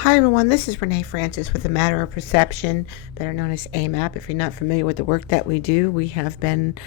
Hi everyone, this is Renee Francis with the Matter of Perception, better known as AMAP. If you're not familiar with the work that we do, we have been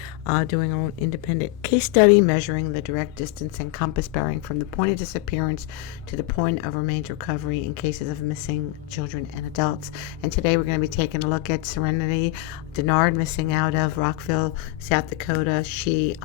doing our own independent case study measuring the direct distance and compass bearing from the point of disappearance to the point of remains recovery in cases of missing children and adults. And today we're going to be taking a look at Serenity Dennard, missing out of Rockville, South Dakota. She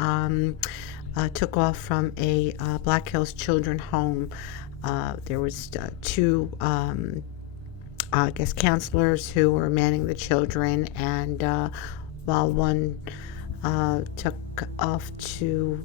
took off from a Black Hills Children home. There was two, I guess, counselors who were manning the children, and while one took off to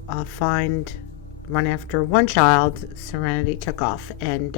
run after one child, Serenity took off, and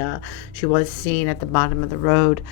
she was seen at the bottom of the road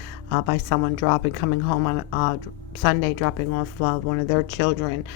by someone coming home on Sunday, dropping off one of their children.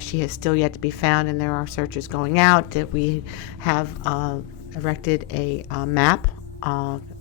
She has still yet to be found, and there are searches going out. That we have erected a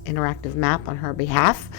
interactive map on her behalf.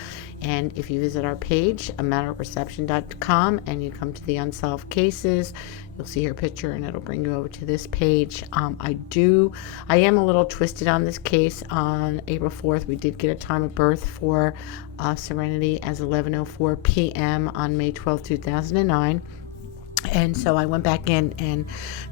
And if you visit our page, matterofperception.com, and you come to the unsolved cases, you'll see her picture and it'll bring you over to this page. I am a little twisted on this case. On April 4th, we did get a time of birth for Serenity as 11:04 p.m. on May 12, 2009. And so I went back in and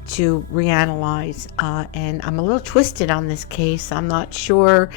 to reanalyze, and I'm a little twisted on this case. I'm not sure.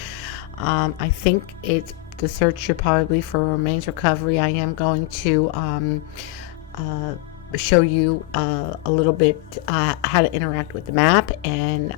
I think the search should probably for remains recovery. I am going to show you a little bit how to interact with the map and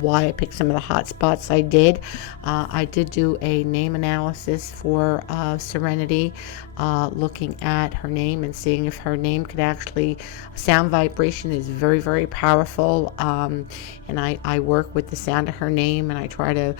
why I picked some of the hot spots I did. I did do a name analysis for Serenity, looking at her name and seeing if her name could actually, sound vibration is very, very powerful, and I work with the sound of her name, and I try to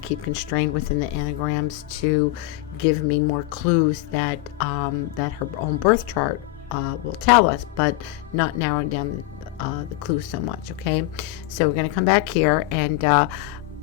keep constrained within the anagrams to give me more clues that her own birth chart will tell us, but not narrowing down the clues so much. Okay, so we're going to come back here, and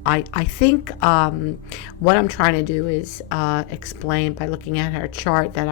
I think what I'm trying to do is explain by looking at her chart that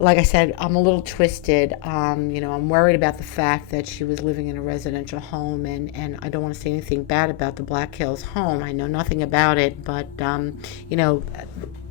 like I said, I'm a little twisted. I'm worried about the fact that she was living in a residential home, and I don't want to say anything bad about the Black Hills home. I know nothing about it, but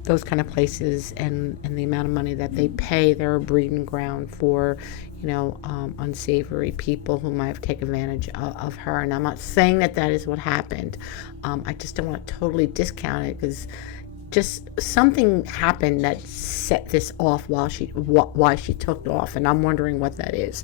those kind of places and the amount of money that they pay, they're a breeding ground for, unsavory people who might have taken advantage of her. And I'm not saying that is what happened. I just don't want to totally discount it, because just something happened that set this off why she took off, and I'm wondering what that is.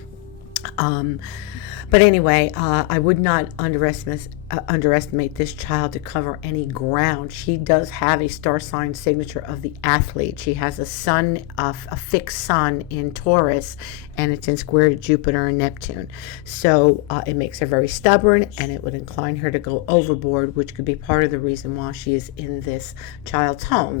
But anyway, I would not underestimate this child to cover any ground. She does have a star sign signature of the athlete. She has a sun, a fixed sun in Taurus, and it's in square to Jupiter and Neptune. So it makes her very stubborn, and it would incline her to go overboard, which could be part of the reason why she is in this child's home.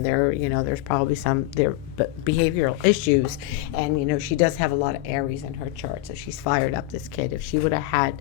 There's probably some behavioral issues, and she does have a lot of Aries in her chart, so she's fired up, this kid. If she would have had,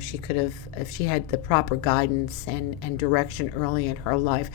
she could have, if she had the proper guidance and direction early in her life,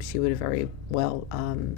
she would have very well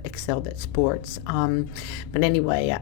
excelled at sports. But anyway,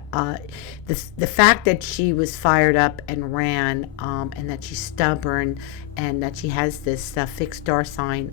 the fact that she was fired up and ran, and that she's stubborn, and that she has this fixed star sign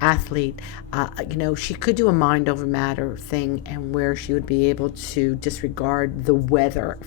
athlete, she could do a mind over matter thing, and where she would be able to disregard the weather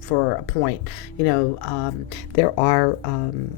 for a point. There are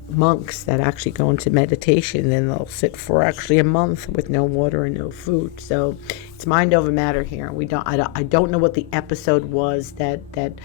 monks that actually go into meditation, and they'll sit for actually a month with no water and no food. So it's mind over matter here. I don't know what the episode was that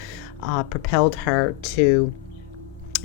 propelled her to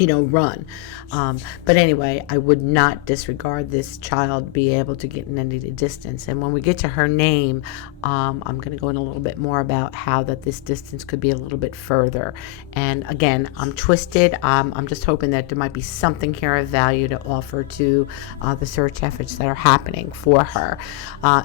run. But anyway, I would not disregard this child being able to get in any distance. And when we get to her name, I'm going to go in a little bit more about how that this distance could be a little bit further. And again, I'm twisted. I'm just hoping that there might be something here of value to offer to the search efforts that are happening for her.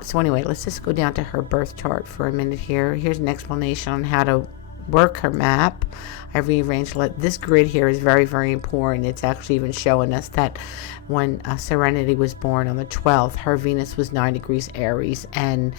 So anyway, let's just go down to her birth chart for a minute here. Here's an explanation on how to work her map. I rearranged this grid here is very, very important. It's actually even showing us that when Serenity was born on the 12th, her Venus was 9 degrees Aries, and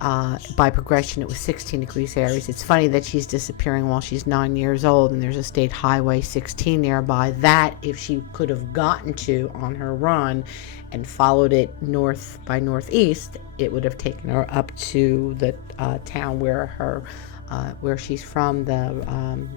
By progression, it was 16 degrees Aries. It's funny that she's disappearing while she's 9 years old, and there's a state highway 16 nearby. That, if she could have gotten to on her run and followed it north by northeast, it would have taken her up to the town where she's from.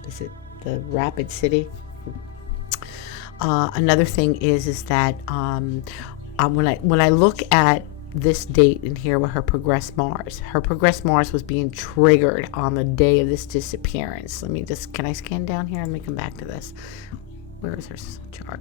Is it the Rapid City? Another thing is that when I look at this date in here with her progressed Mars was being triggered on the day of this disappearance. Can I scan down here? Let me come back to this. Where is her chart?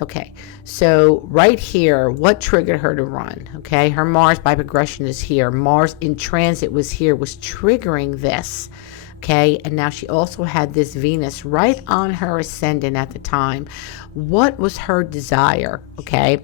Okay, so right here, what triggered her to run? Okay, her Mars by progression is here. Mars in transit was here, was triggering this. Okay, and now she also had this Venus right on her ascendant at the time. What was her desire? Okay,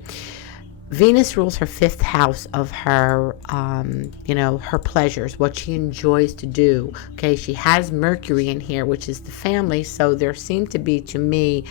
Venus rules her 5th house of her, her pleasures, what she enjoys to do. Okay, she has Mercury in here, which is the family. So there seemed to be, to me,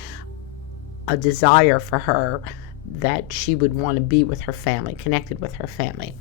a desire for her that she would want to be with her family, connected with her family.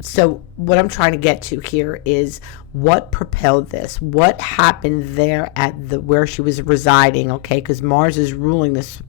So what I'm trying to get to here is what propelled this. What happened there at where she was residing? Okay, because Mars is ruling this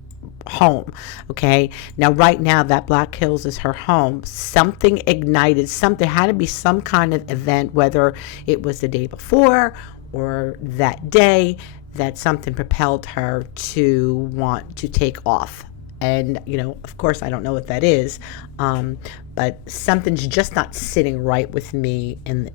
home. Okay, now right now that Black Hills is her home. Something ignited, there had to be some kind of event, whether it was the day before or that day, that something propelled her to want to take off. And of course I don't know what that is, but something's just not sitting right with me in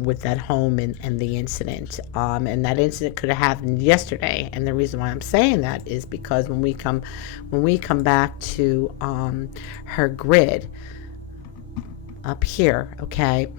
with that home and the incident. And that incident could have happened yesterday. And the reason why I'm saying that is because when we come back to her grid up here, okay,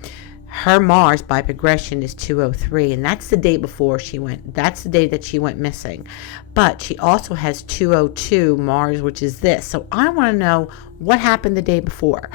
her Mars by progression is 203, and that's the day before she went. That's the day that she went missing. But she also has 202 Mars, which is this. So I want to know what happened the day before.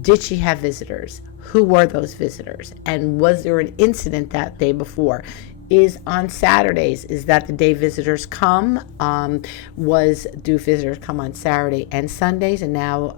Did she have visitors? Who were those visitors? And was there an incident that day before? Is on Saturdays, is that the day visitors come? Do visitors come on Saturday and Sundays? And now,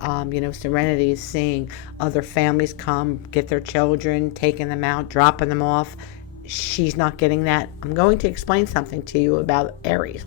Serenity is seeing other families come, get their children, taking them out, dropping them off. She's not getting that. I'm going to explain something to you about Aries.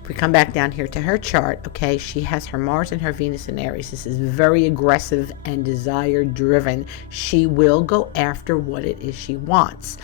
If we come back down here to her chart, okay, she has her Mars and her Venus in Aries. This is very aggressive and desire driven. She will go after what it is she wants.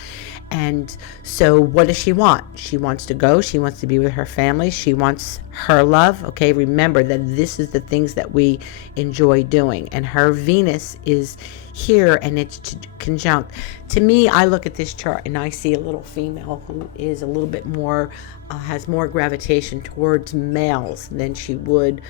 And so what does she want? She wants to go. She wants to be with her family. She wants her love. Okay, remember that this is the things that we enjoy doing. And her Venus is here and it's conjunct. To me, I look at this chart and I see a little female who is a little bit more, has more gravitation towards males than she would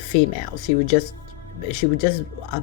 females. She would just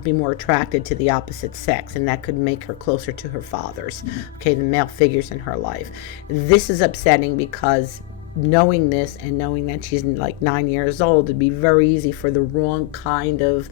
be more attracted to the opposite sex, and that could make her closer to her fathers, okay, the male figures in her life. This is upsetting because knowing this and knowing that she's like 9 years old, it'd be very easy for the wrong kind of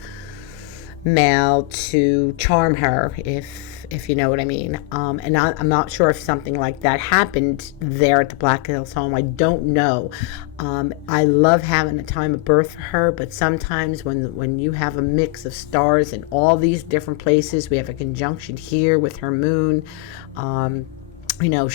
male to charm her, if you know what I mean. And I'm not sure if something like that happened there at the Black Hills home. I don't know. I love having a time of birth for her, but sometimes when you have a mix of stars in all these different places, we have a conjunction here with her moon.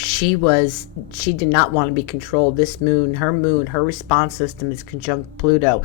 She did not want to be controlled. This moon, her response system is conjunct Pluto.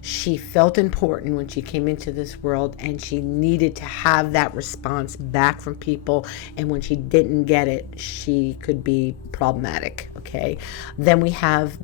She felt important when she came into this world, and she needed to have that response back from people. And when she didn't get it, she could be problematic. Okay. Then we have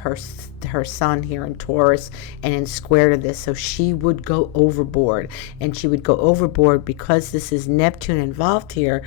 her sun here in Taurus and in square to this. So she would go overboard, and she would go overboard because this is Neptune involved here.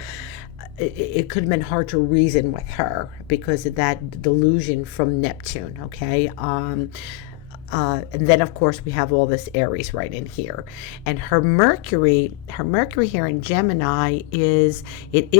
It could have been hard to reason with her because of that delusion from Neptune. Okay. And then of course we have all this Aries right in here, and her Mercury here in Gemini is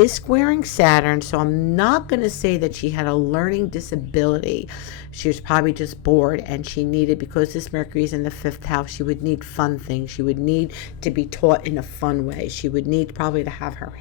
squaring Saturn. So I'm not going to say that she had a learning disability. She was probably just bored, and she needed, because this Mercury's in the 5th house, she would need fun things. She would need to be taught in a fun way. She would need probably to have her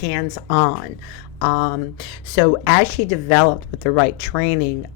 hands on. So as she developed with the right training,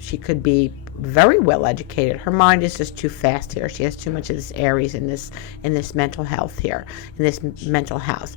she could be very well educated. Her mind is just too fast here. She has too much of this Aries in this mental health here, in this mental house.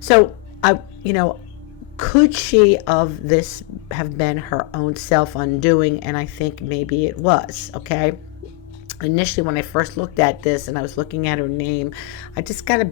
So could she of this have been her own self undoing? And I think maybe it was. Okay. Initially, when I first looked at this and I was looking at her name, I just got a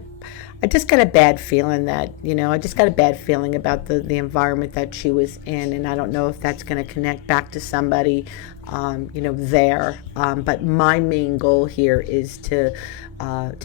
bad feeling that, I just got a bad feeling about the environment that she was in. And I don't know if that's going to connect back to somebody, there. But my main goal here is to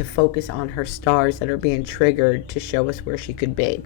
focus on her stars that are being triggered to show us where she could be.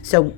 So,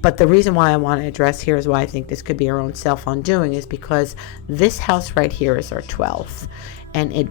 but the reason why I want to address here is why I think this could be her own self undoing is because this house right here is her 12th. And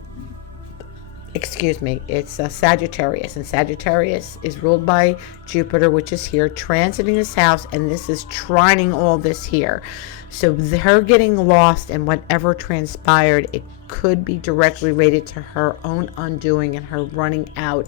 it's Sagittarius, and Sagittarius is ruled by Jupiter, which is here transiting this house, and this is trining all this here. So her getting lost and whatever transpired, it could be directly related to her own undoing and her running out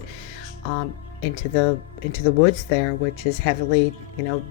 into the woods there, which is heavily,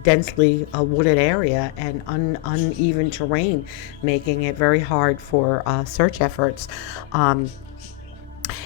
densely wooded area and uneven terrain, making it very hard for search efforts.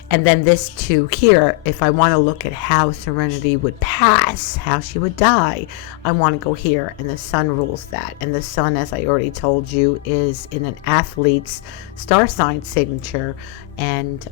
And then this too here, if I want to look at how Serenity would pass, how she would die, I want to go here, and the sun rules that. And the sun, as I already told you, is in an athlete's star sign signature, and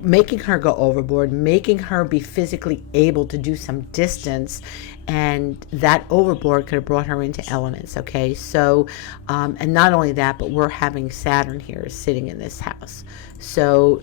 making her go overboard, making her be physically able to do some distance, and that overboard could have brought her into elements. Okay, so and not only that, but we're having Saturn here sitting in this house. So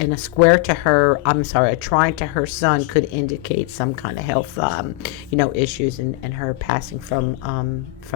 and a square to her, a trine to her sun could indicate some kind of health, issues and her passing from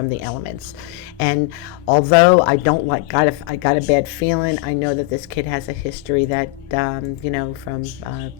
the elements. And although I don't I got a bad feeling, I know that this kid has a history that, from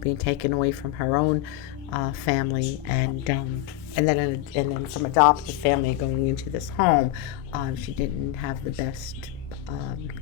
being taken away from her own family, and then from adopted family going into this home, she didn't have the best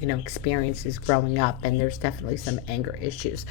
experiences growing up, and there's definitely some anger issues.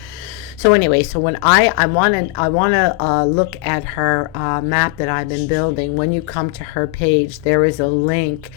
So anyway, so when I want to look at her map that I've been building, when you come to her page, there is a link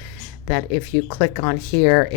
that if you click on here,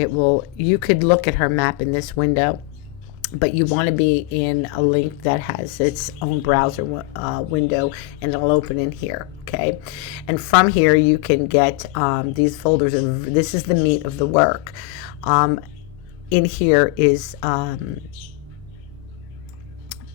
you could look at her map in this window, but you want to be in a link that has its own browser window, and it'll open in here. Okay, and from here you can get these folders of, this is the meat of the work. In here is showing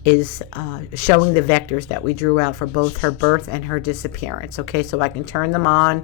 the vectors that we drew out for both her birth and her disappearance. Okay, so I can turn them on,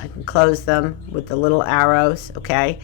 I can close them with the little arrows. Okay,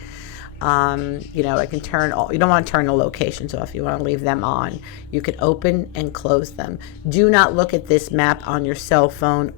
I can turn all, you don't want to turn the location, so if you want to leave them on, you can open and close them. Do not look at this map on your cell phone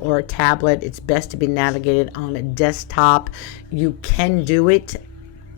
or a tablet. It's best to be navigated on a desktop. You can do it,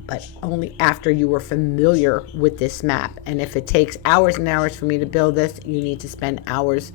but only after you are familiar with this map. And if it takes hours and hours for me to build this, you need to spend hours,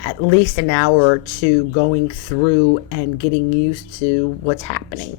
at least an hour or two, going through and getting used to what's happening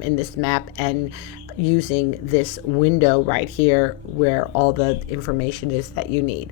in this map, and using this window right here where all the information is that you need.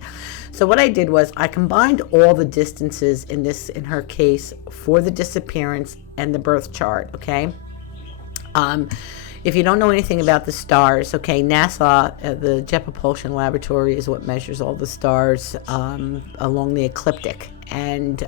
So what I did was I combined all the distances in her case for the disappearance and the birth chart. Okay, if you don't know anything about the stars, okay, NASA, the Jet Propulsion Laboratory, is what measures all the stars along the ecliptic. And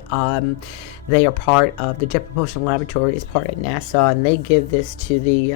they are part of, the Jet Propulsion Laboratory is part of NASA, and they give this to the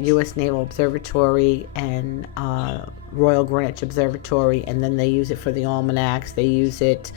U.S. Naval Observatory and Royal Greenwich Observatory, and then they use it for the almanacs. They use it,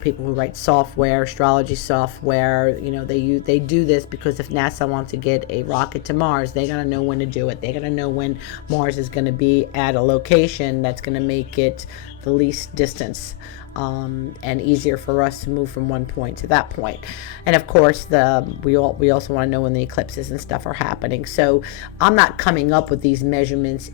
people who write software, astrology software, they do this because if NASA wants to get a rocket to Mars, they gotta know when to do it. They gotta know when Mars is gonna be at a location that's gonna make it the least distance, and easier for us to move from one point to that point. And of course, we also want to know when the eclipses and stuff are happening. So I'm not coming up with these measurements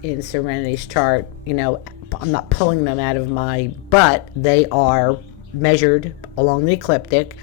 in Serenity's chart. I'm not pulling them out of my butt. They are measured along the ecliptic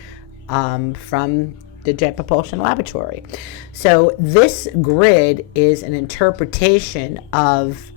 from the Jet Propulsion Laboratory. So this grid is an interpretation of,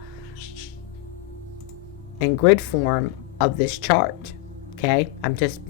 in grid form, of this chart. Okay, I'm just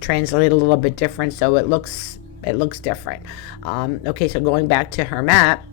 translating a little bit different, so it looks different. Okay, so going back to her map,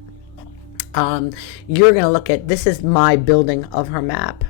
you're going to look at, this is my building of her map.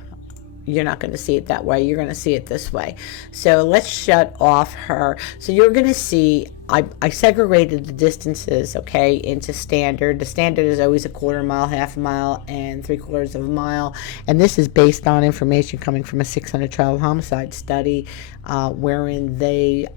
You're not going to see it that way. You're going to see it this way. So let's shut off her. So you're going to see, I segregated the distances, okay, into standard. The standard is always a quarter mile, half a mile, and 3/4 of a mile. And this is based on information coming from a 600 child homicide study, wherein they,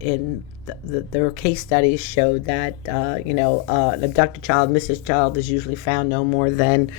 in their case studies showed that, an abducted child, missing child, is usually found no more than,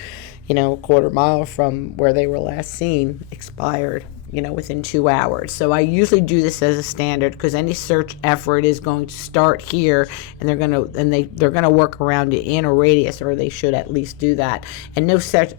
a quarter mile from where they were last seen, expired, within 2 hours. So I usually do this as a standard because any search effort is going to start here, and they're going to work around it in a radius, or they should at least do that. And no search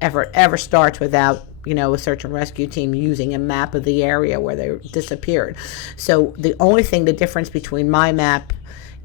effort ever starts without a search and rescue team using a map of the area where they disappeared. So the difference between my map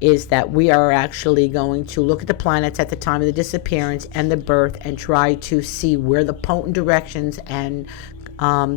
is that we are actually going to look at the planets at the time of the disappearance and the birth and try to see where the potent directions and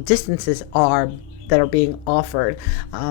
distances are that are being offered.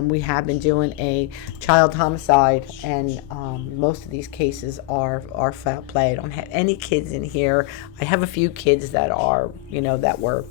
We have been doing a child homicide, and most of these cases are foul play. I don't have any kids in here. I have a few kids that are, that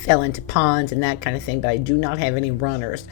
fell into ponds and that kind of thing, but I do not have any runners.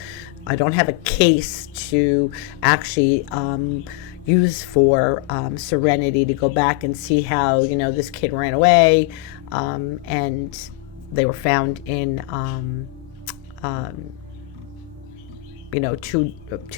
I don't have a case to actually use for Serenity to go back and see how, this kid ran away, and they were found in, 2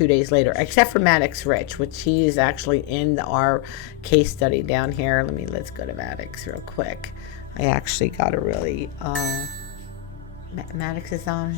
days later, except for Maddox Rich, which he is actually in our case study down here. Let's go to Maddox real quick. I actually got a really, Maddox is on.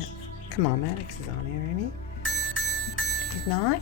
Come on, Maddox is on here, isn't he? He's not?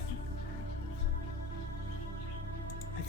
I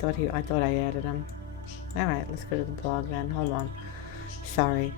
thought I added him. Alright, let's go to the blog then. Hold on. Sorry.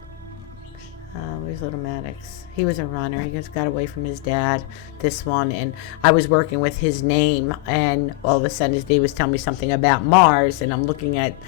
Where's little Maddox? He was a runner. He just got away from his dad, this one, and I was working with his name, and all of a sudden his dad was telling me something about Mars, and I'm looking at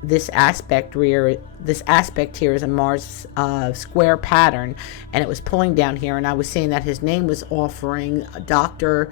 this aspect here. This aspect here is a Mars square pattern, and it was pulling down here, and I was seeing that his name was offering a doctor,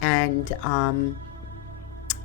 and I'm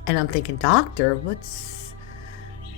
thinking, doctor, what's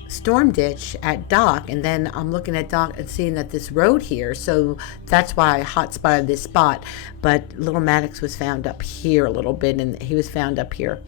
storm ditch at dock? And then I'm looking at dock and seeing that this road here, so that's why I hot spotted this spot. But little Maddox was found up here a little bit, and he was found up here.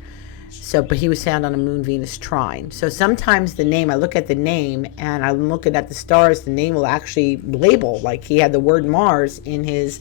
So, but he was found on a Moon-Venus trine. So sometimes the name, I look at the name and I'm looking at the stars, the name will actually label, like he had the word Mars in his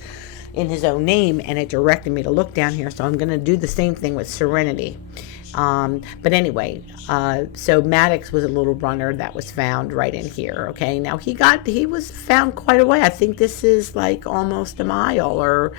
own name, and it directed me to look down here. So I'm going to do the same thing with Serenity. But anyway, so Maddox was a little runner that was found right in here. Okay, now he was found quite a way. I think this is like almost a mile or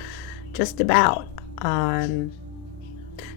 just about.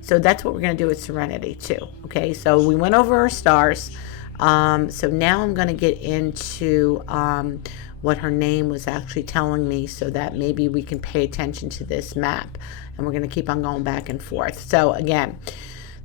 So that's what we're going to do with Serenity too. Okay, so we went over our stars. So now I'm going to get into what her name was actually telling me, so that maybe we can pay attention to this map, and we're going to keep on going back and forth. So again,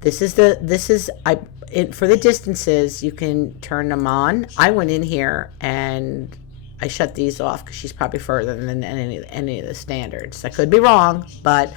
for the distances, you can turn them on. I went in here and I shut these off because she's probably further than any of the standards. I could be wrong, but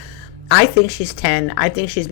I think she's 10. I think she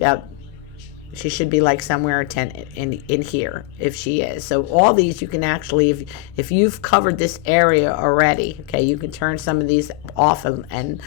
should be like somewhere 10 in here, if she is. So all these you can actually, if you've covered this area already, okay, you can turn some of these off and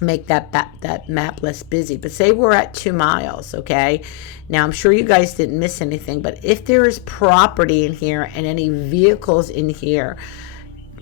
make that map less busy. But say we're at 2 miles, okay? Now I'm sure you guys didn't miss anything, but if there is property in here and any vehicles in here,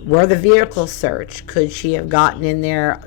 were the vehicles searched? Could she have gotten in there,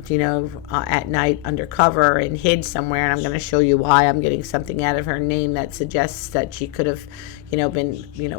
at night undercover and hid somewhere? And I'm going to show you why I'm getting something out of her name that suggests that she could have,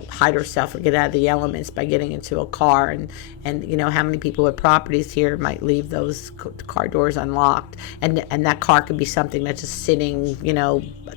hide herself or get out of the elements by getting into a car. And how many people with properties here might leave those car doors unlocked? And that car could be something that's just sitting,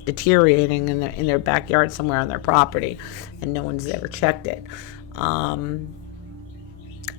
deteriorating in their backyard somewhere on their property, and no one's ever checked it.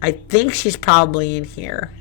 I think she's probably in here.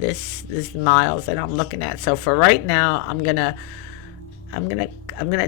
This is the miles that I'm looking at. So for right now, I'm gonna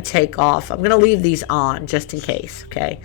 take off. I'm gonna leave these on just in case, okay?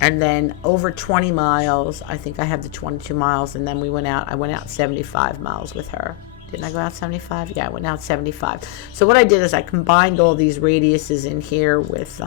And then over 20 miles, I think I have the 22 miles, and then I went out 75 miles with her. Didn't I go out 75? Yeah, I went out 75. So what I did is I combined all these radiuses in here with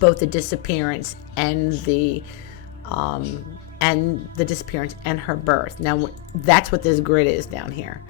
both the disappearance and the disappearance and her birth. Now that's what this grid is down here.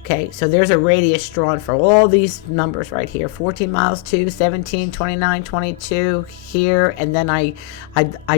Okay, so there's a radius drawn for all these numbers right here. 14 miles, 2, 17, 29, 22 here. And then I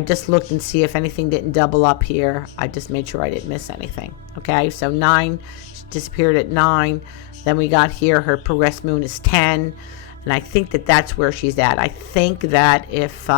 just looked and see if anything didn't double up here. I just made sure I didn't miss anything. Okay, so 9, she disappeared at 9. Then we got here, her progressed moon is 10. And I think that that's where she's at. I think that if,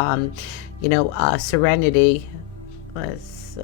Serenity was,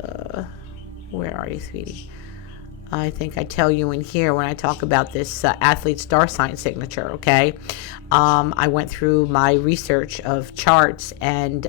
where are you, sweetie? I think I tell you in here when I talk about this athlete star sign signature, okay? I went through my research of charts, and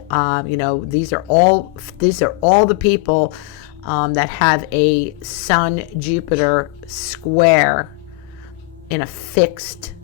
these are all the people that have a Sun Jupiter square in a fixed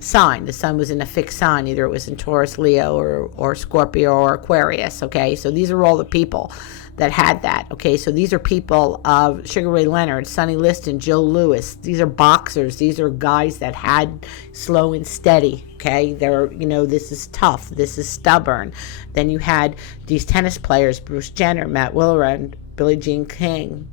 sign. The sun was in a fixed sign. Either it was in Taurus, Leo, or Scorpio, or Aquarius. Okay, so these are all the people that had that. Okay, so these are people, Sugar Ray Leonard, Sonny Liston, Joe Louis. These are boxers. These are guys that had slow and steady. Okay, they're, this is tough. This is stubborn. Then you had these tennis players, Bruce Jenner, Matt Willerand, Billie Jean King.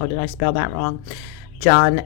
Oh, did I spell that wrong? John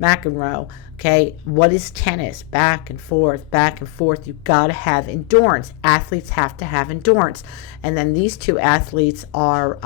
McEnroe. Okay, what is tennis? Back and forth, back and forth. You got to have endurance. Athletes have to have endurance. And then these two athletes are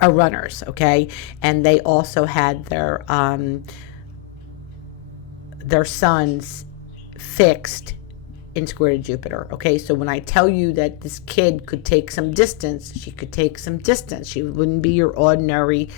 runners, okay? And they also had their suns fixed in square to Jupiter. Okay, so when I tell you that this kid could take some distance, she could take some distance. She wouldn't be your ordinary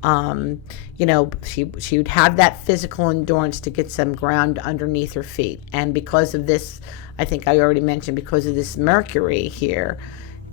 she would have that physical endurance to get some ground underneath her feet. And because of this, I think I already mentioned, because of this Mercury here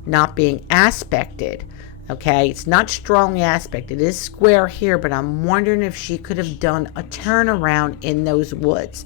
not being aspected, okay, it's not strongly aspected, it is square here, but I'm wondering if she could have done a turnaround in those woods.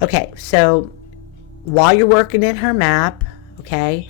Okay, so while you're working in her map, okay,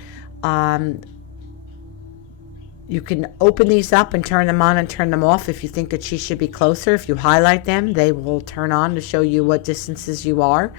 you can open these up and turn them on and turn them off if you think that she should be closer. If you highlight them, they will turn on to show you what distances you are.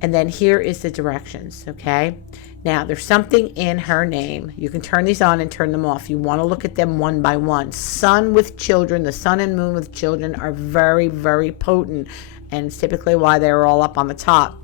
And then here is the directions, okay? Now, there's something in her name. You can turn these on and turn them off. You want to look at them one by one. Sun with children, the sun and moon with children are very, very potent. And it's typically why they're all up on the top.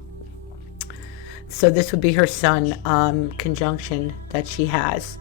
So this would be her sun conjunction that she has.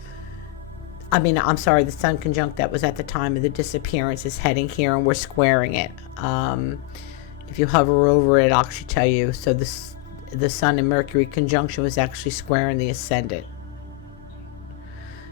The sun conjunct that was at the time of the disappearance is heading here, and we're squaring it. If you hover over it, I'll actually tell you. So the sun and Mercury conjunction was actually squaring the ascendant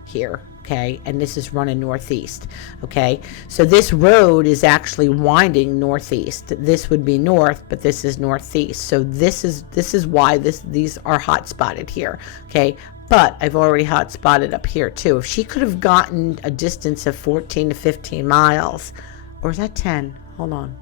here, okay? And this is running northeast, okay? So this road is actually winding northeast. This would be north, but this is northeast. So this is why these are hot spotted here, okay? But I've already hot spotted up here too. If she could have gotten a distance of 14 to 15 miles, or is that 10? Hold on.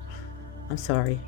I'm sorry.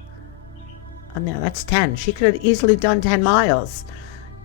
Oh, no, that's 10. She could have easily done 10 miles.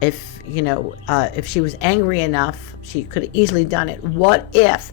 If she was angry enough, she could have easily done it. What if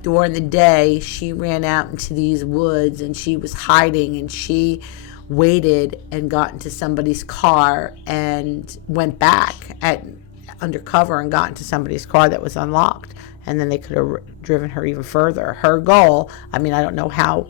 during the day she ran out into these woods and she was hiding and she waited and got into somebody's car and went back undercover and got into somebody's car that was unlocked, and then they could have driven her even further. Her goal, I don't know how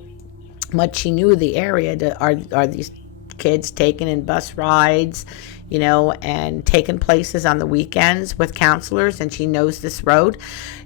much she knew the area. Are these kids taken in bus rides, and taken places on the weekends with counselors, and she knows this road?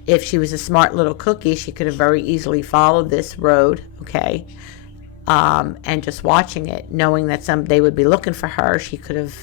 If she was a smart little cookie, she could have very easily followed this road, okay, and just watching it, knowing that they would be looking for her, she could have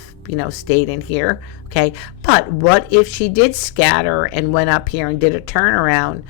stayed in here, okay? But what if she did scatter and went up here and did a turnaround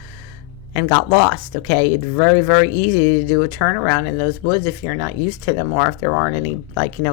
and got lost, okay? It's very, very easy to do a turnaround in those woods if you're not used to them, or if there aren't any,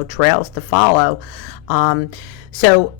trails to follow. So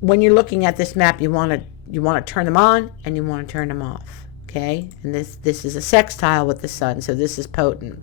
when you're looking at this map, you want to you want to turn them on and you want to turn them off. Okay, and this is a sextile with the sun, so this is potent.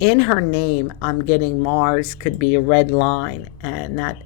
In her name, I'm getting Mars could be a red line, and that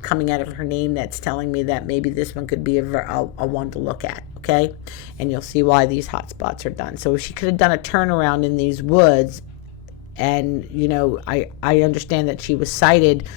coming out of her name, that's telling me that maybe this one could be a one to look at. Okay, and you'll see why these hot spots are done. So she could have done a turnaround in these woods, and I understand that she was sighted,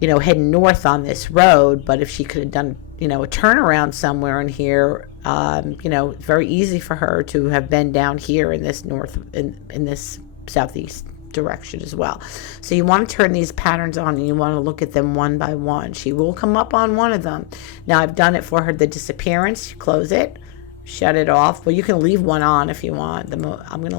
heading north on this road. But if she could have done a turnaround somewhere in here, it's very easy for her to have been down here in this in this southeast direction as well. So you want to turn these patterns on, and you want to look at them one by one. She will come up on one of them. Now I've done it for her, the disappearance. Close it, shut it off. Well, you can leave one on if you want. I'm going to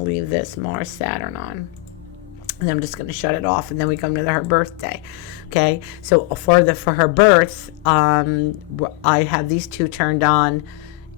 leave this Mars Saturn on, and I'm just going to shut it off, and then we come to her birthday. Okay, so for her birth, I have these two turned on,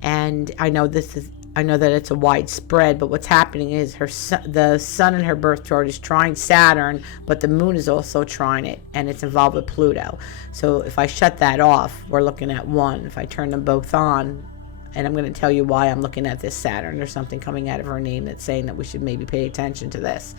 and I know that it's a wide spread, but what's happening is the sun in her birth chart is trine Saturn, but the moon is also trine it, and it's involved with Pluto. So if I shut that off, we're looking at one. If I turn them both on, and I'm going to tell you why I'm looking at this Saturn, there's something coming out of her name that's saying that we should maybe pay attention to this,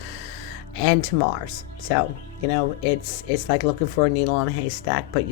and to Mars. So it's like looking for a needle in a haystack, but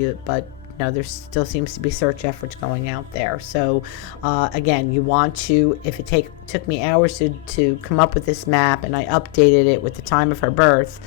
there still seems to be search efforts going out there. So again, you want to, if it took me hours to come up with this map, and I updated it with the time of her birth,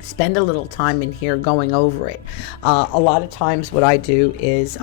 spend a little time in here going over it. A lot of times what I do is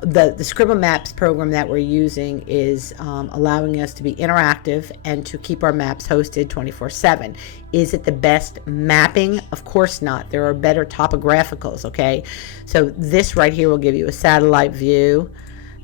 the Scribble Maps program that we're using is allowing us to be interactive and to keep our maps hosted 24/7. Is it the best mapping? Of course not. There are better topographicals, okay? So this right here will give you a satellite view.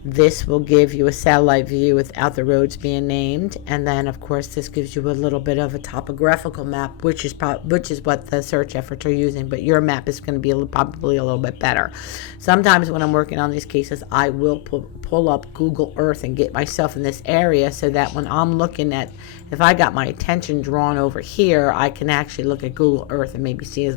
This will give you a satellite view without the roads being named, and then of course this gives you a little bit of a topographical map, which is what the search efforts are using. But your map is going to be probably a little bit better. Sometimes when I'm working on these cases, I will pull up Google Earth and get myself in this area, so that when I'm looking at, if I got my attention drawn over here, I can actually look at Google Earth and maybe see a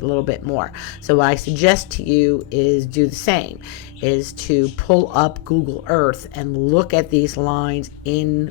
little bit more. So what I suggest to you is do the same, is to pull up Google Earth and look at these lines in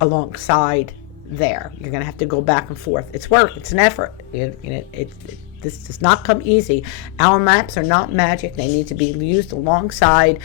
alongside there. You're going to have to go back and forth. It's work. It's an effort. This does not come easy. Our maps are not magic. They need to be used alongside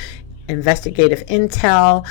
investigative intel.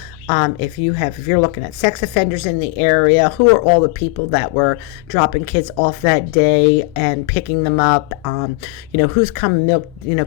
If you're looking at sex offenders in the area, who are all the people that were dropping kids off that day and picking them up, who's come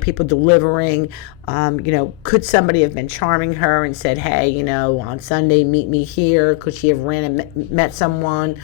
people delivering, could somebody have been charming her and said, hey, on Sunday meet me here? Could she have ran and met someone?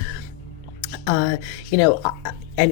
And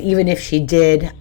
even if she did,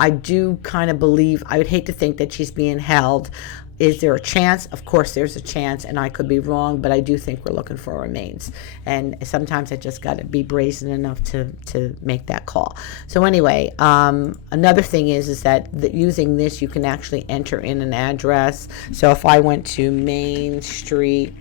I do kind of believe, I would hate to think that she's being held. Is there a chance? Of course there's a chance, and I could be wrong, but I do think we're looking for remains. And sometimes I just got to be brazen enough to make that call. So anyway, another thing is that using this, you can actually enter in an address. So if I went to Main Street,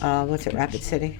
Rapid City?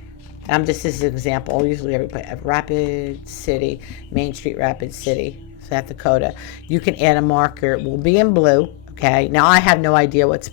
This is an example. Usually everybody have Rapid City, Main Street, Rapid City, South Dakota. You can add a marker. It will be in blue. Okay. Now I have no idea what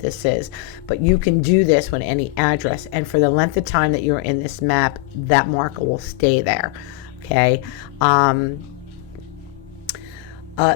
this is, but you can do this with any address, and for the length of time that you're in this map, that marker will stay there. Okay.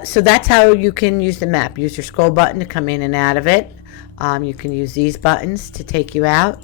So that's how you can use the map. Use your scroll button to come in and out of it. You can use these buttons to take you out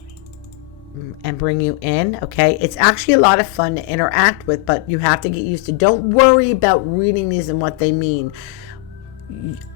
and bring you in. Okay, it's actually a lot of fun to interact with, but you have to get used to. Don't worry about reading these and what they mean.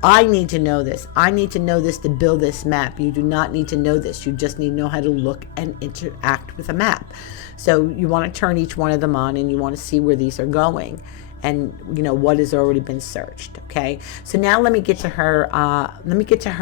I need to know this. I need to know this to build this map. You do not need to know this. You just need to know how to look and interact with a map. So you want to turn each one of them on, and you want to see where these are going, and what has already been searched. Okay, so now let me get to her.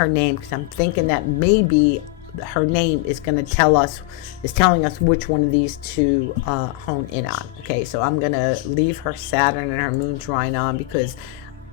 Name, because I'm thinking that maybe her name is telling us which one of these to hone in on. Okay, so I'm gonna leave her Saturn and her moon trine on, because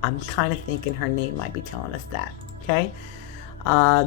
I'm kind of thinking her name might be telling us that. Okay,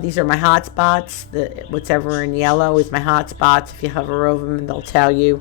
these are my hot spots. Whatever in yellow is my hot spots. If you hover over them, they'll tell you.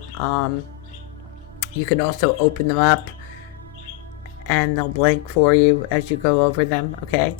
You can also open them up and they'll blank for you as you go over them, okay?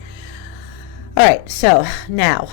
All right, so now,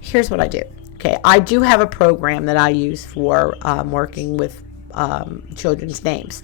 here's what I do. Okay, I do have a program that I use for working with children's names.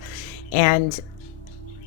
And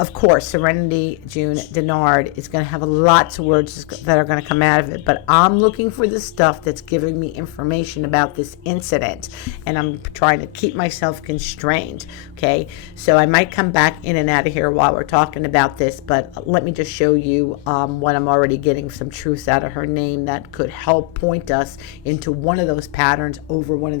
of course, Serenity Dennard is going to have lots of words that are going to come out of it, but I'm looking for the stuff that's giving me information about this incident, and I'm trying to keep myself constrained, okay? So I might come back in and out of here while we're talking about this, but let me just show you what I'm already getting some truths out of her name that could help point us into one of those patterns over one of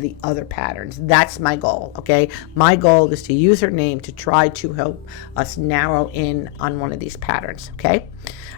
the other patterns. That's my goal, okay? My goal is to use her name to try to help us narrow in on one of these patterns, okay?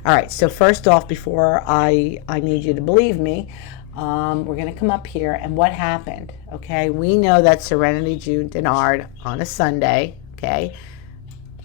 All right, so first off, before I need you to believe me, we're going to come up here, and what happened, okay? We know that Serenity Dennard on a Sunday, okay?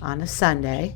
On a Sunday.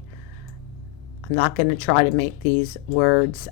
I'm not going to try to make these words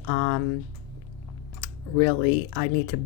really, I need to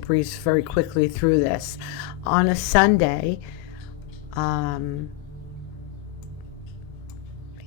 breeze very quickly through this. On a Sunday,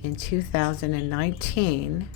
in 2019,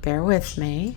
bear with me.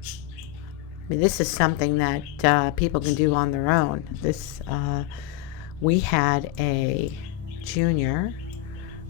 I mean, this is something that people can do on their own. This, we had a junior,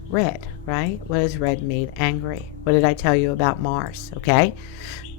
Red, right? What does red mean? Angry. What did I tell you about Mars? Okay.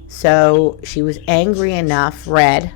So she was angry enough, Red,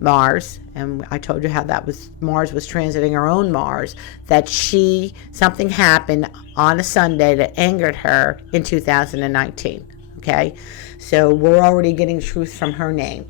Mars, and I told you how that was, Mars was transiting her own Mars, that something happened on a Sunday that angered her in 2019, okay? So we're already getting truth from her name,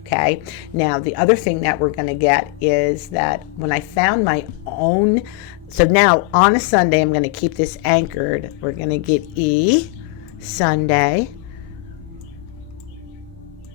okay? Now, the other thing that we're going to get is that when I found my own, so now on a Sunday, I'm going to keep this anchored. We're going to get E, Sunday,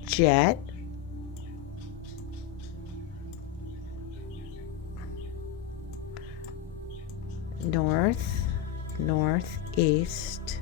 Jet, north, northeast,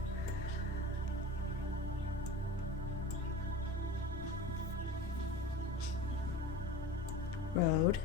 road,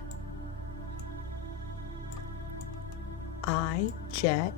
I, jet,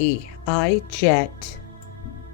E, I, jet,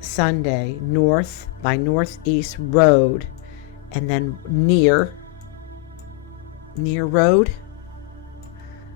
Sunday, north by northeast road, and then near road,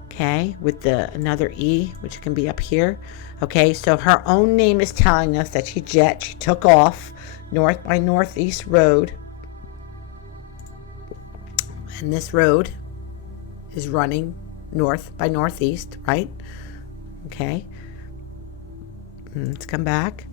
okay, with another E, which can be up here, okay? So her own name is telling us that she took off north by northeast road, and this road is running north by northeast, right? Okay, let's come back.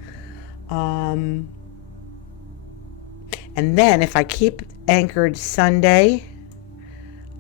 And then if I keep anchored Sunday,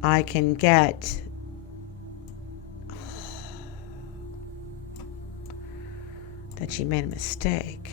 I can get that she made a mistake.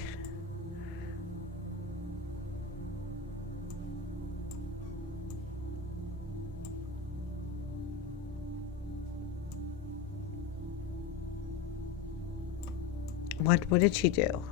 What did she do?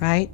Right?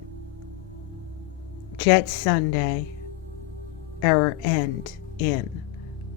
Jet Sunday, error end, in.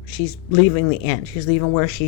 She's leaving the end. She's leaving where she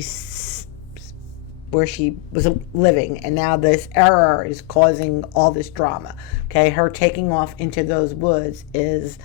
was living, and now this error is causing all this drama. Okay, her taking off into those woods is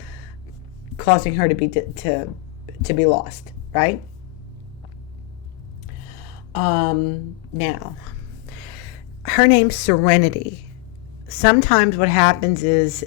causing her to be lost, right? Now, her name's Serenity. Sometimes what happens is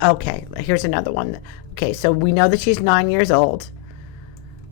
okay, here's another one. Okay, so we know that she's 9 years old.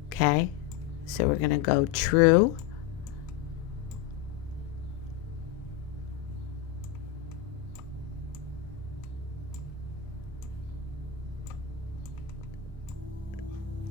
Okay, so we're going to go true.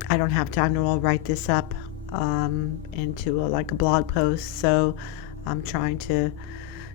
I don't have time to all write this up into a blog post, so I'm trying to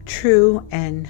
true and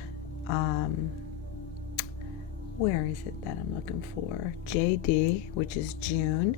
where is it that I'm looking for? JD, which is June,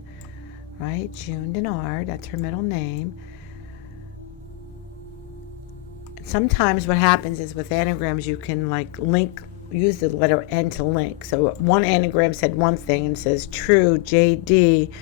right? June Dennard, that's her middle name. Sometimes what happens is with anagrams, you can link use the letter N to link. So one anagram said one thing and says true JD.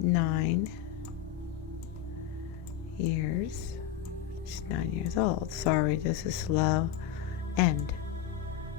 9 years. She's 9 years old. Sorry, this is slow. End.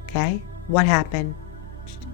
Okay? What happened?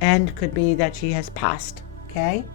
End could be that she has passed. Okay?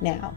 Now,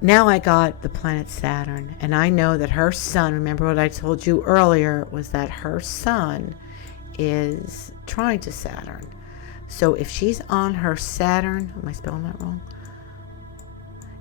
now I got the planet Saturn, and I know that her sun, remember what I told you earlier, was that her sun is trying to Saturn. So if she's on her Saturn, am I spelling that wrong?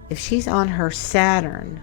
If she's on her Saturn,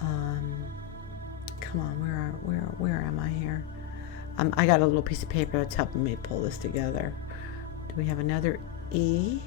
come on, where am I here? I got a little piece of paper that's helping me pull this together. Do we have another E?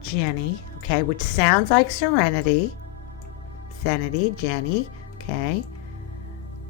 Jenny, okay, which sounds like Serenity. Serenity, Jenny, okay.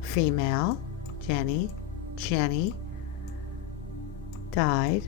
Female, Jenny. Jenny died.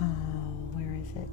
Oh, where is it?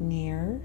Near.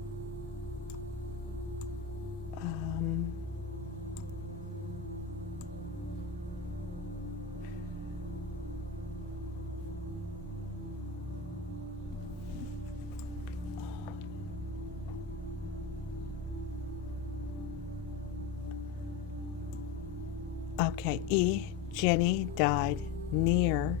Okay, E, Jenny died near,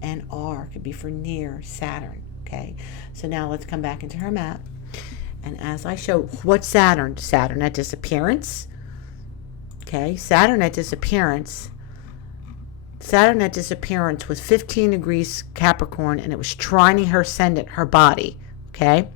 and R could be for near Saturn. Okay, so now let's come back into her map. And as I show, what's Saturn? Saturn at disappearance. Okay, Saturn at disappearance. Saturn at disappearance was 15 degrees Capricorn, and it was trining her ascendant, her body. Okay,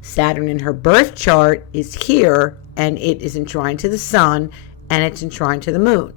Saturn in her birth chart is here, and it is enshrined to the sun, and it's enshrined to the moon.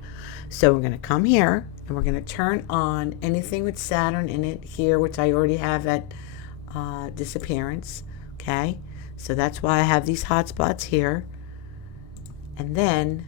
So we're going to come here, and we're going to turn on anything with Saturn in it here, which I already have at disappearance. Okay, so that's why I have these hot spots here. And then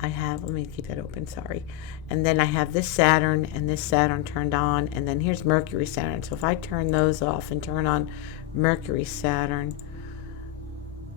I have, let me keep that open, sorry. And then I have this Saturn and this Saturn turned on, and then here's Mercury, Saturn. So if I turn those off and turn on Mercury, Saturn,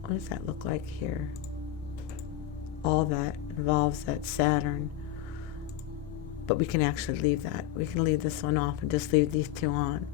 what does that look like here? All that involves that Saturn. But we can actually leave that. We can leave this one off and just leave these two on.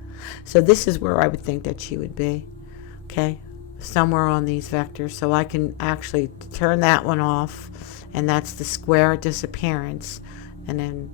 So this is where I would think that she would be. Okay? Somewhere on these vectors. So I can actually turn that one off, and that's the square disappearance, and then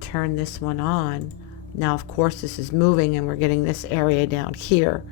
turn this one on. Now, of course, this is moving, and we're getting this area down here.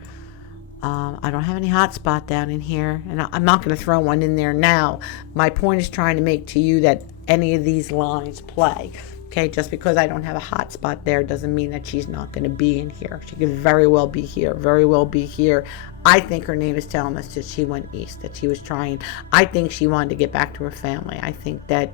I don't have any hot spot down in here, and I'm not going to throw one in there now. My point is trying to make to you that any of these lines play. Okay, just because I don't have a hot spot there doesn't mean that she's not going to be in here. She could very well be here, very well be here. I think her name is telling us that she went east, that she was trying. I think she wanted to get back to her family. I think that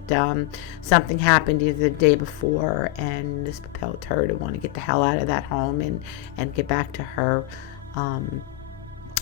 something happened either the day before, and this propelled her to want to get the hell out of that home and get back to her.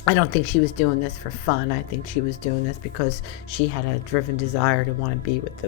I don't think she was doing this for fun. I think she was doing this because she had a driven desire to want to be with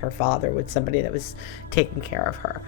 her father, with somebody that was taking care of her.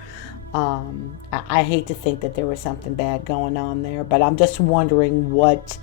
I hate to think that there was something bad going on there, but I'm just wondering what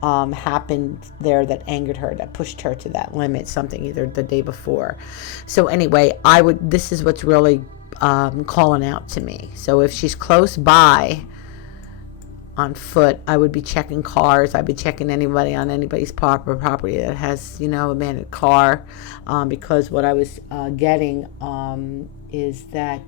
happened there that angered her, that pushed her to that limit, something either the day before. So anyway, this is what's really calling out to me. So if she's close by on foot, I would be checking cars. I'd be checking anybody on anybody's property that has, abandoned car, because what I was getting is that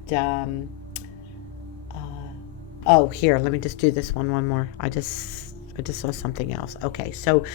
here, let me just do this one more. I just saw something else. Okay, so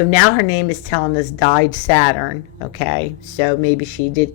now her name is telling us died Saturn. Okay, so maybe she did,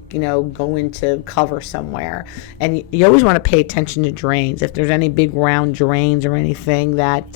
go into cover somewhere. And you always want to pay attention to drains. If there's any big round drains or anything that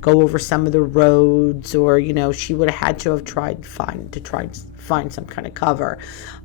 go over some of the roads, or she would have had to have tried to find some kind of cover.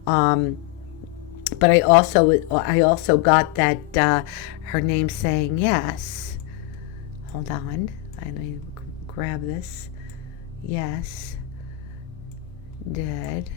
But I also got that her name saying yes. Hold on, I need to grab this. Yes. dead.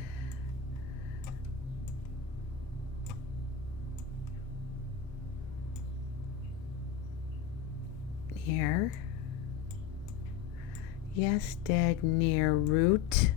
Near. Yes, dead near root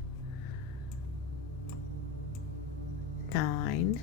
9.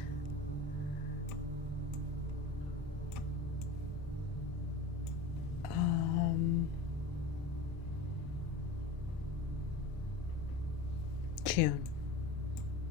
June.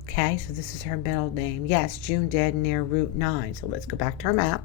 Okay, so this is her middle name. Yes, June dead near root 9. So let's go back to her map.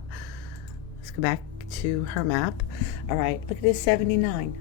Let's go back to her map. All right, look at this 79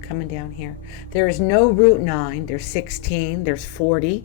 coming down here. There is no route 9. There's 16. There's 40.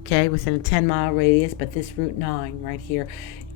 Okay, within a 10-mile radius, but this route 9 right here.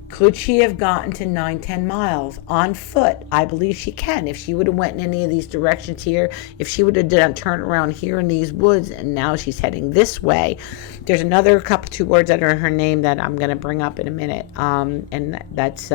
Could she have gotten to 9-10 miles on foot? I believe she can. If she would have went in any of these directions here, if she would have done turn around here in these woods, and now she's heading this way. There's another two words that are in her name that I'm going to bring up in a minute, and that's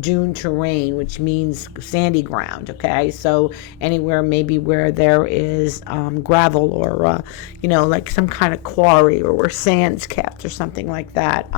dune terrain, which means sandy ground. Okay, so anywhere maybe where there is gravel or like some kind of quarry or where sand's kept or something like that.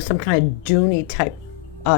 Some kind of duney type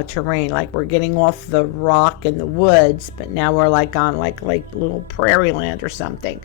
terrain, like we're getting off the rock in the woods, but now we're like on like little prairie land or something.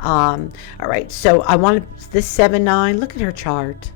All right, so I want this 7-9. Look at her chart.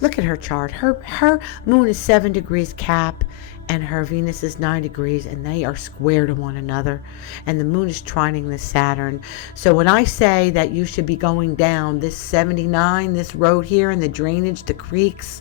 Look at her chart. Her moon is 7 degrees Cap, and her Venus is 9 degrees, and they are square to one another. And the moon is trining the Saturn. So when I say that you should be going down this 79, this road here, and the drainage, the creeks,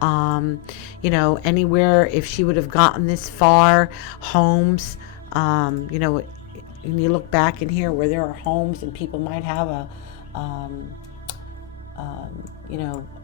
anywhere, if she would have gotten this far, homes, when you look back in here where there are homes and people might have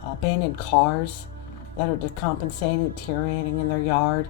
abandoned cars that are decompensating, deteriorating in their yard.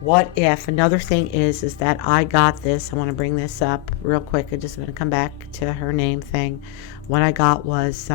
What if, another thing is that I got this, I want to bring this up real quick, I just want to come back to her name thing. What I got was,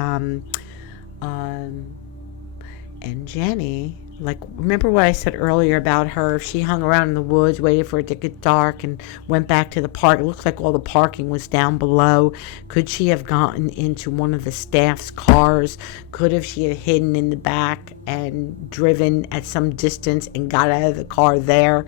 and Jenny, remember what I said earlier about her? If she hung around in the woods, waited for it to get dark, and went back to the park, it looks like all the parking was down below. Could she have gotten into one of the staff's cars? Could have she had hidden in the back and driven at some distance and got out of the car there?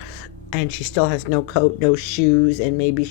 And she still has no coat, no shoes, and maybe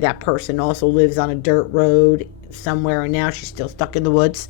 that person also lives on a dirt road somewhere, and now she's still stuck in the woods.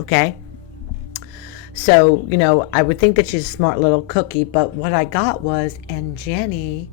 Okay. So, I would think that she's a smart little cookie, but what I got was, and Jenny,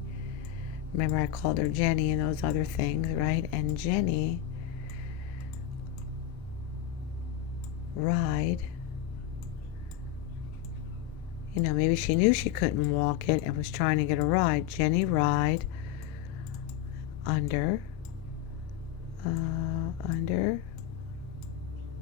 remember I called her Jenny and those other things, right? And Jenny ride, maybe she knew she couldn't walk it and was trying to get a ride. Jenny ride under,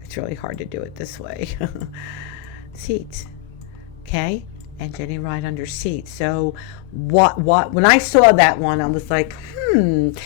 it's really hard to do it this way. Seats. Okay, and Jenny ride under seat. So what when I saw that one, I was like, did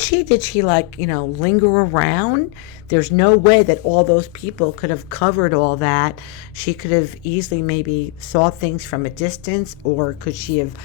she linger around? There's no way that all those people could have covered all that. She could have easily maybe saw things from a distance, or could she have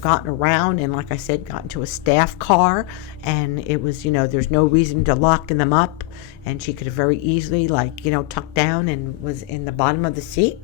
gotten around and, like I said, got into a staff car, and it was there's no reason to lock them up, and she could have very easily tucked down and was in the bottom of the seat,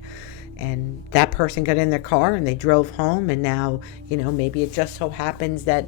and that person got in their car and they drove home, and now maybe it just so happens that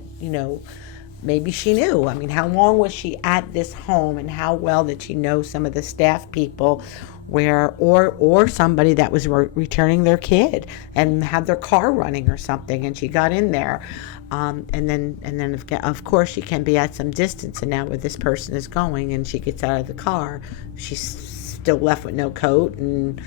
maybe she knew. I mean, how long was she at this home, and how well did she know some of the staff people, or somebody that was returning their kid and had their car running or something, and she got in there, and then of course she can be at some distance, and now where this person is going, and she gets out of the car, she's still left with no coat and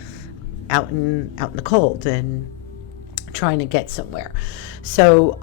out in the cold and trying to get somewhere. So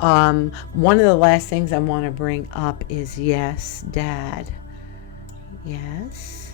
one of the last things I want to bring up is, yes, Dad. Yes,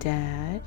Dad.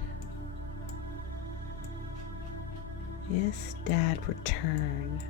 Yes, Dad, return.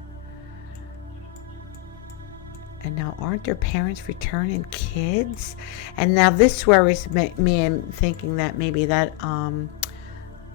And now, aren't their parents returning kids? And now this worries me. I'm thinking that maybe that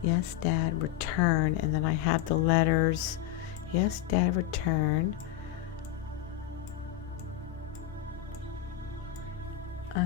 yes, Dad, return. And then I have the letters. Yes, Dad, return. I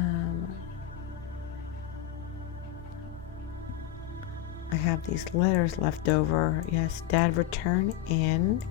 have these letters left over. Yes, Dad, return in.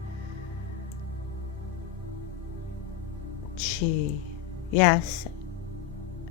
G. Yes.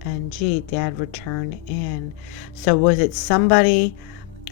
And G, Dad, return in. So was it somebody?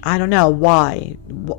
I don't know why.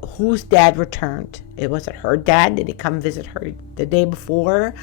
Whose dad returned? Was it her dad? Did he come visit her the day before?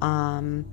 And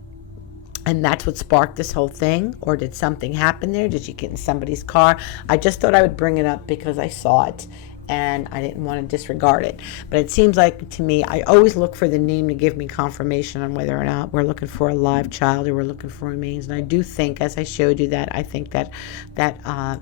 that's what sparked this whole thing? Or did something happen there? Did she get in somebody's car? I just thought I would bring it up because I saw it and I didn't want to disregard it. But it seems like to me, I always look for the name to give me confirmation on whether or not we're looking for a live child or we're looking for remains. And I do think, as I showed you, that I think that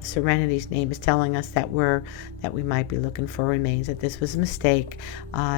Serenity's name is telling us that we might be looking for remains, that this was a mistake.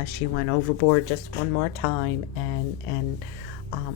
She went overboard just one more time, and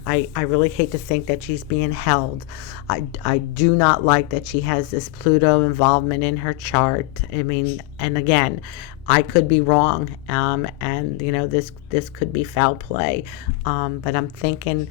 I really hate to think that she's being held. I do not like that she has this Pluto involvement in her chart. I mean, and again, I could be wrong, and this could be foul play, but I'm thinking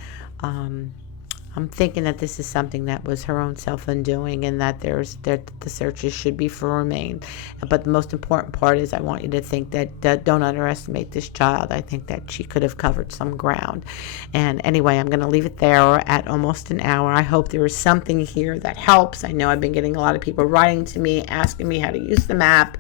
that this is something that was her own self-undoing, and that the searches should be for remains. But the most important part is, I want you to think that don't underestimate this child. I think that she could have covered some ground. And anyway, I'm going to leave it there at almost an hour. I hope there is something here that helps. I know I've been getting a lot of people writing to me, asking me how to use the map.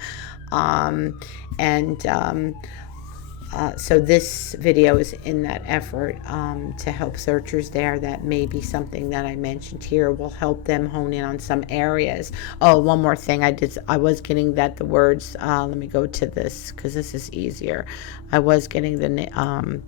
So this video is in that effort to help searchers there. That may be something that I mentioned here will help them hone in on some areas. Oh, one more thing I was getting that the words, let me go to this because this is easier. I was getting the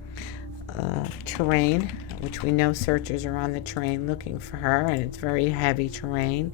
terrain, which we know searchers are on the terrain looking for her, and it's very heavy terrain.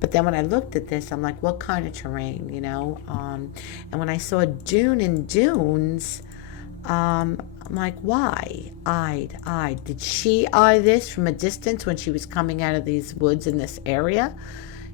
But then when I looked at this, I'm like, what kind of terrain, and when I saw dune and dunes, I'm like, why? Did she eye this from a distance when she was coming out of these woods in this area?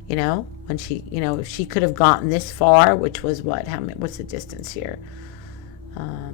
When she, if she could have gotten this far, which was what's the distance here?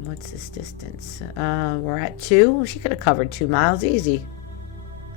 What's this distance? We're at 2. She could have covered 2 miles easy.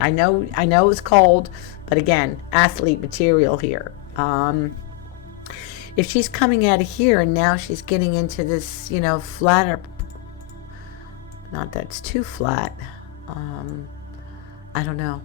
I know it's cold, but again, athlete material here. If she's coming out of here and now she's getting into this, flatter, not that it's too flat. I don't know.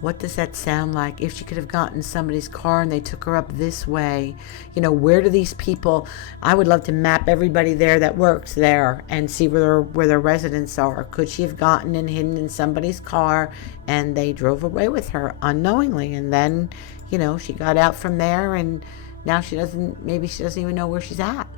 What does that sound like? If she could have gotten somebody's car and they took her up this way, where do these people? I would love to map everybody there that works there and see where their residents are. Could she have gotten and hidden in somebody's car and they drove away with her unknowingly, and then she got out from there and now she doesn't even know where she's at.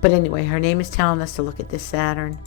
But anyway, her name is telling us to look at this Saturn,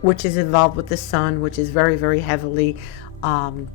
which is involved with the sun, which is very, very heavily a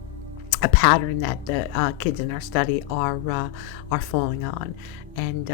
pattern that the kids in our study are falling on. And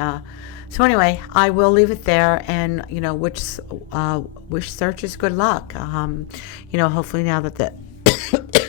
so anyway, I will leave it there, and wish searchers good luck. Hopefully now that the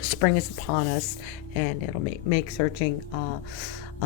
spring is upon us, and it'll make searching a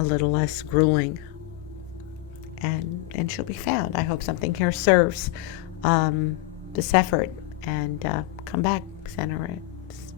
little less grueling. And she'll be found. I hope something here serves this effort. And come back,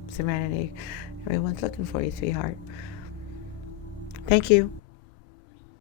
Serenity. Everyone's looking for you, sweetheart. Thank you.